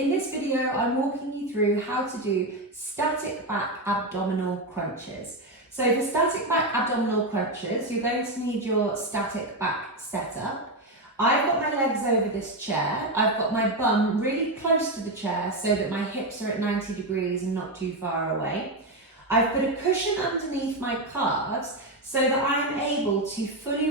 In this video, I'm walking you through how to do static back abdominal crunches. So for static back abdominal crunches, you're going to need your static back setup. I've got my legs over this chair. I've got my bum really close to the chair so that my hips are at 90 degrees and not too far away. I've put a cushion underneath my calves so that I'm able to fully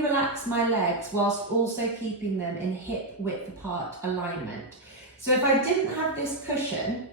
relax my legs whilst also keeping them in hip width apart alignment. So if I didn't have this cushion,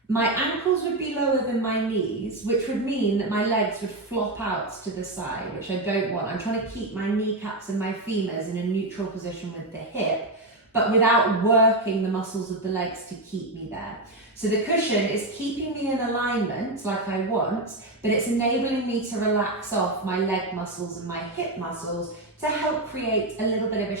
my ankles would be lower than my knees, which would mean that my legs would flop out to the side, which I don't want. I'm trying to keep my kneecaps and my femurs in a neutral position with the hip, but without working the muscles of the legs to keep me there. So the cushion is keeping me in alignment like I want, but it's enabling me to relax off my leg muscles and my hip muscles to help create a little bit of a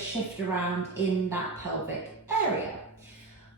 shift around in that pelvic area.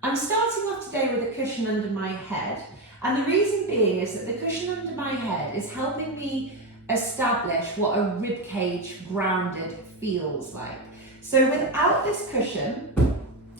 I'm starting off today with a cushion under my head, and the reason being is that the cushion under my head is helping me establish what a rib cage grounded feels like. So without this cushion,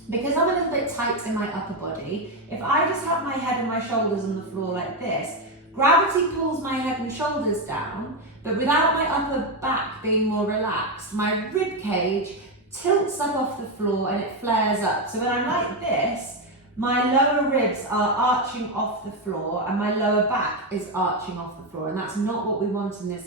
because I'm a little bit tight in my upper body, if I just have my head and my shoulders on the floor like this, gravity pulls my head and shoulders down, but without my upper back being more relaxed, my rib cage tilts up off the floor and it flares up. So when I'm like this, my lower ribs are arching off the floor and my lower back is arching off the floor, and that's not what we want in this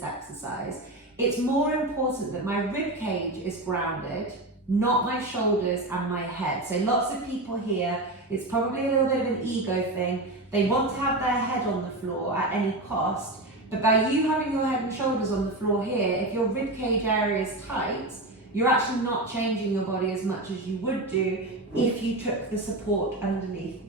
exercise. It's more important that my rib cage is grounded, not my shoulders and my head. So lots of people here, it's probably a little bit of an ego thing. They want to have their head on the floor at any cost, but by you having your head and shoulders on the floor here, if your rib cage area is tight, you're actually not changing your body as much as you would do if you took the support underneath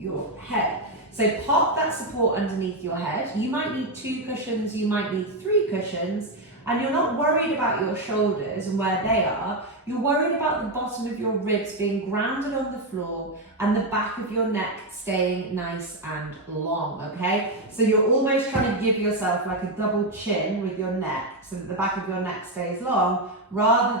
your head. So pop that support underneath your head. You might need 2 cushions, you might need 3 cushions, and you're not worried about your shoulders and where they are. You're worried about the bottom of your ribs being grounded on the floor and the back of your neck staying nice and long, okay? So you're almost trying to give yourself like a double chin with your neck so that the back of your neck stays long, rather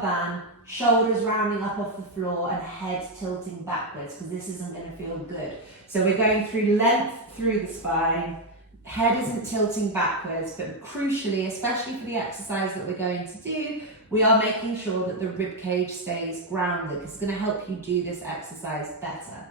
than shoulders rounding up off the floor and head tilting backwards, because this isn't going to feel good. So we're going through length through the spine. Head isn't tilting backwards, but crucially, especially for the exercise that we're going to do, we are making sure that the rib cage stays grounded. It's going to help you do this exercise better.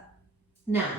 Now,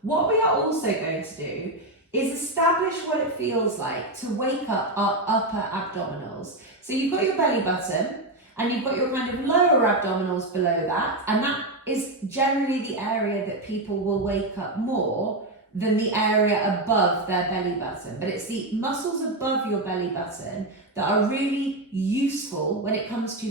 what we are also going to do is establish what it feels like to wake up our upper abdominals. So you've got your belly button, and you've got your kind of lower abdominals below that, and that is generally the area that people will wake up more than the area above their belly button. But it's the muscles above your belly button that are really useful when it comes to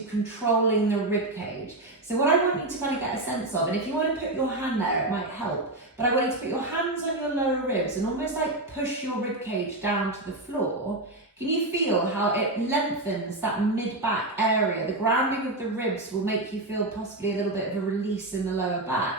controlling the rib cage. So what I want you to kind of get a sense of, and if you want to put your hand there, it might help, but I want you to put your hands on your lower ribs and almost like push your rib cage down to the floor. Can you feel how it lengthens that mid-back area? The grounding of the ribs will make you feel possibly a little bit of a release in the lower back.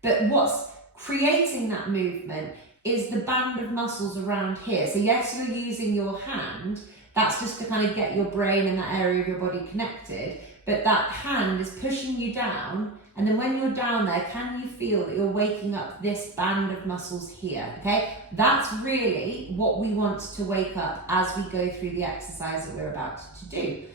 But what's creating that movement is the band of muscles around here. So yes, you're using your hand. That's just to kind of get your brain and that area of your body connected. But that hand is pushing you down. And then when you're down there, can you feel that you're waking up this band of muscles here, okay? That's really what we want to wake up as we go through the exercise that we're about to do.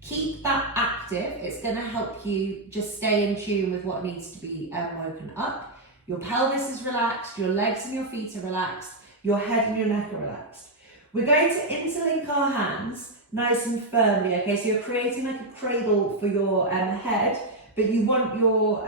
Keep that active. It's gonna help you just stay in tune with what needs to be woken up. Your pelvis is relaxed, your legs and your feet are relaxed, your head and your neck are relaxed. We're going to interlink our hands nice and firmly, okay? So you're creating like a cradle for your head, but you want your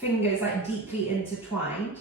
fingers like deeply intertwined.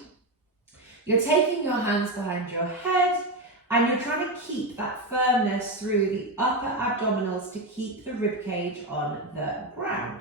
You're taking your hands behind your head and you're trying to keep that firmness through the upper abdominals to keep the rib cage on the ground.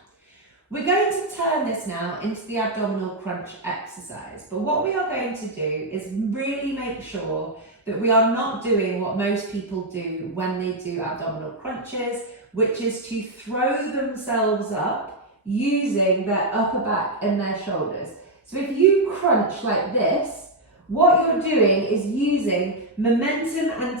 We're going to turn this now into the abdominal crunch exercise, but what we are going to do is really make sure that we are not doing what most people do when they do abdominal crunches, which is to throw themselves up using their upper back and their shoulders. So if you crunch like this, what you're doing is using momentum and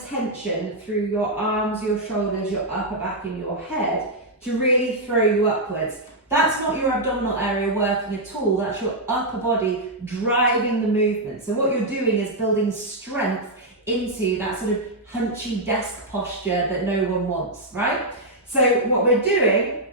tension through your arms, your shoulders, your upper back and your head to really throw you upwards. That's not your abdominal area working at all. That's your upper body driving the movement. So what you're doing is building strength into that sort of hunchy desk posture that no one wants, right? So what we're doing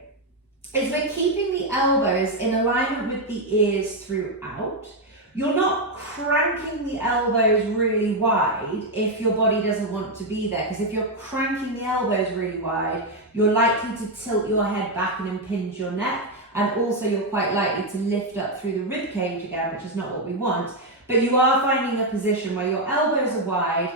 is we're keeping the elbows in alignment with the ears throughout. You're not cranking the elbows really wide if your body doesn't want to be there, because if you're cranking the elbows really wide, you're likely to tilt your head back and impinge your neck, and also you're quite likely to lift up through the rib cage again, which is not what we want. But you are finding a position where your elbows are wide,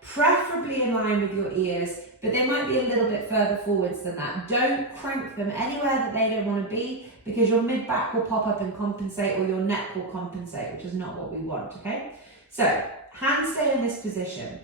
preferably in line with your ears, but they might be a little bit further forwards than that. Don't crank them anywhere that they don't want to be, because your mid-back will pop up and compensate, or your neck will compensate, which is not what we want, okay? So, hands stay in this position.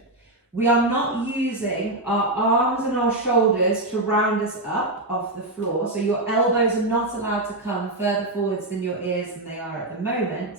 We are not using our arms and our shoulders to round us up off the floor, so your elbows are not allowed to come further forwards than your ears than they are at the moment.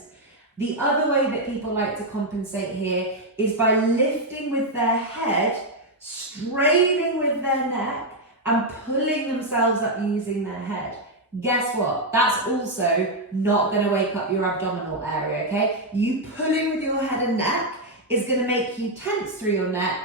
The other way that people like to compensate here is by lifting with their head, straining with their neck, and pulling themselves up using their head. Guess what? That's also not going to wake up your abdominal area, okay? You pulling with your head and neck is going to make you tense through your neck,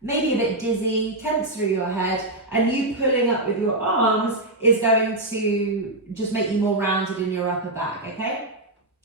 maybe a bit dizzy, tense through your head, and you pulling up with your arms is going to just make you more rounded in your upper back, okay?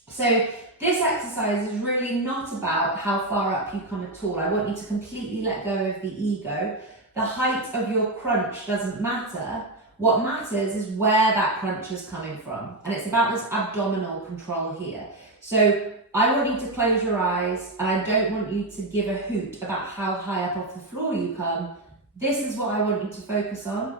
So this exercise is really not about how far up you come at all. I want you to completely let go of the ego. The height of your crunch doesn't matter. What matters is where that crunch is coming from. And it's about this abdominal control here. So I want you to close your eyes, and I don't want you to give a hoot about how high up off the floor you come. This is what I want you to focus on.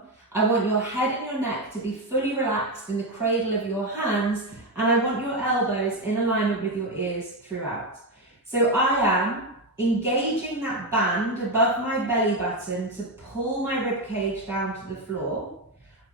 I want your head and your neck to be fully relaxed in the cradle of your hands, and I want your elbows in alignment with your ears throughout. So I am engaging that band above my belly button to pull my rib cage down to the floor.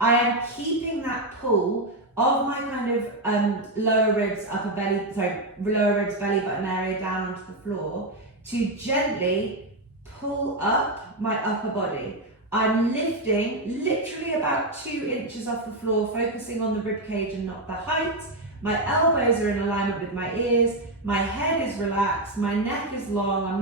I am keeping that pull of my kind of lower ribs belly button area down onto the floor to gently pull up my upper body. I'm lifting literally about 2 inches off the floor, focusing on the rib cage and not the height. My elbows are in alignment with my ears. My head is relaxed. My neck is long. I'm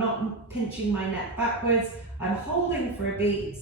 not pinching my neck backwards. I'm holding for a beat,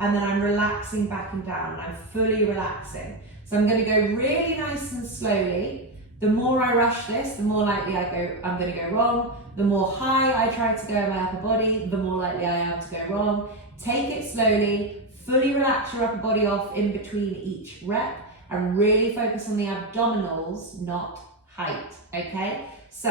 and then I'm relaxing back and down. I'm fully relaxing. So I'm going to go really nice and slowly. The more I rush this, the more likely I'm going to go wrong. The more high I try to go in my upper body, the more likely I am to go wrong. Take it slowly, fully relax your upper body off in between each rep, and really focus on the abdominals, not height, okay? So,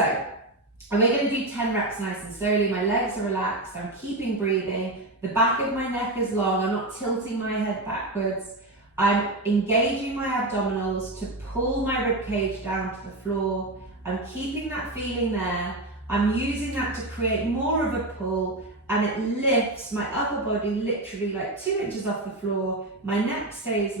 and we're going to do 10 reps nice and slowly. My legs are relaxed, I'm keeping breathing. The back of my neck is long, I'm not tilting my head backwards. I'm engaging my abdominals to pull my rib cage down to the floor. I'm keeping that feeling there. I'm using that to create more of a pull, and it lifts my upper body literally like 2 inches off the floor. My neck stays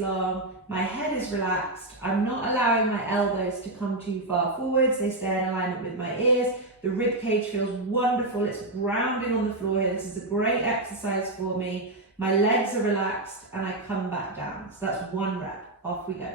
long, my head is relaxed. I'm not allowing my elbows to come too far forwards. They stay in alignment with my ears. The rib cage feels wonderful. It's grounding on the floor here. This is a great exercise for me. My legs are relaxed, and I come back down. So that's 1 rep. Off we go.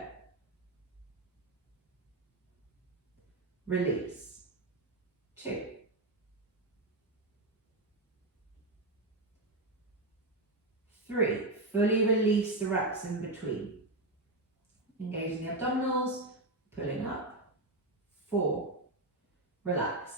Release. 2. 3, fully release the reps in between. Engaging the abdominals, pulling up. 4, relax.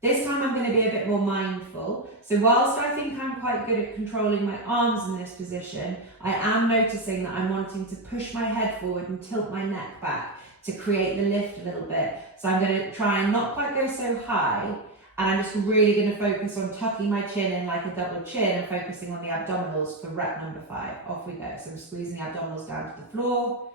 This time I'm going to be a bit more mindful. So whilst I think I'm quite good at controlling my arms in this position, I am noticing that I'm wanting to push my head forward and tilt my neck back to create the lift a little bit. So I'm going to try and not quite go so high, and I'm just really going to focus on tucking my chin in like a double chin and focusing on the abdominals for rep number 5. Off we go. So I'm squeezing the abdominals down to the floor,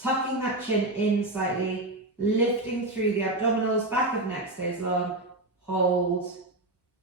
tucking that chin in slightly, lifting through the abdominals, back of neck stays long, hold,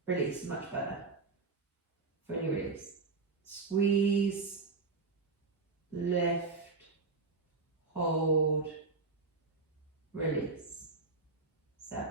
release, much better. Fully release. Squeeze, lift, hold, release. 7.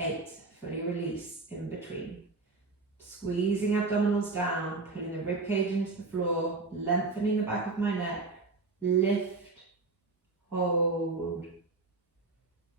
8, fully release in between. Squeezing abdominals down, putting the rib cage into the floor, lengthening the back of my neck, lift, hold,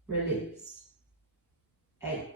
release. 8.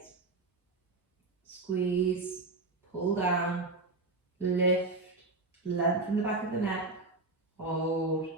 Squeeze, pull down, lift, lengthen the back of the neck, hold,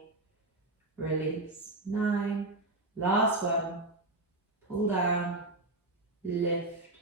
release. 9. Last one. Pull down, lift,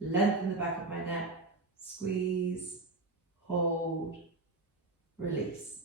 lengthen the back of my neck, squeeze, hold, release.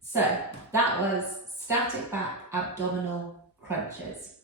So that was static back abdominal crunches.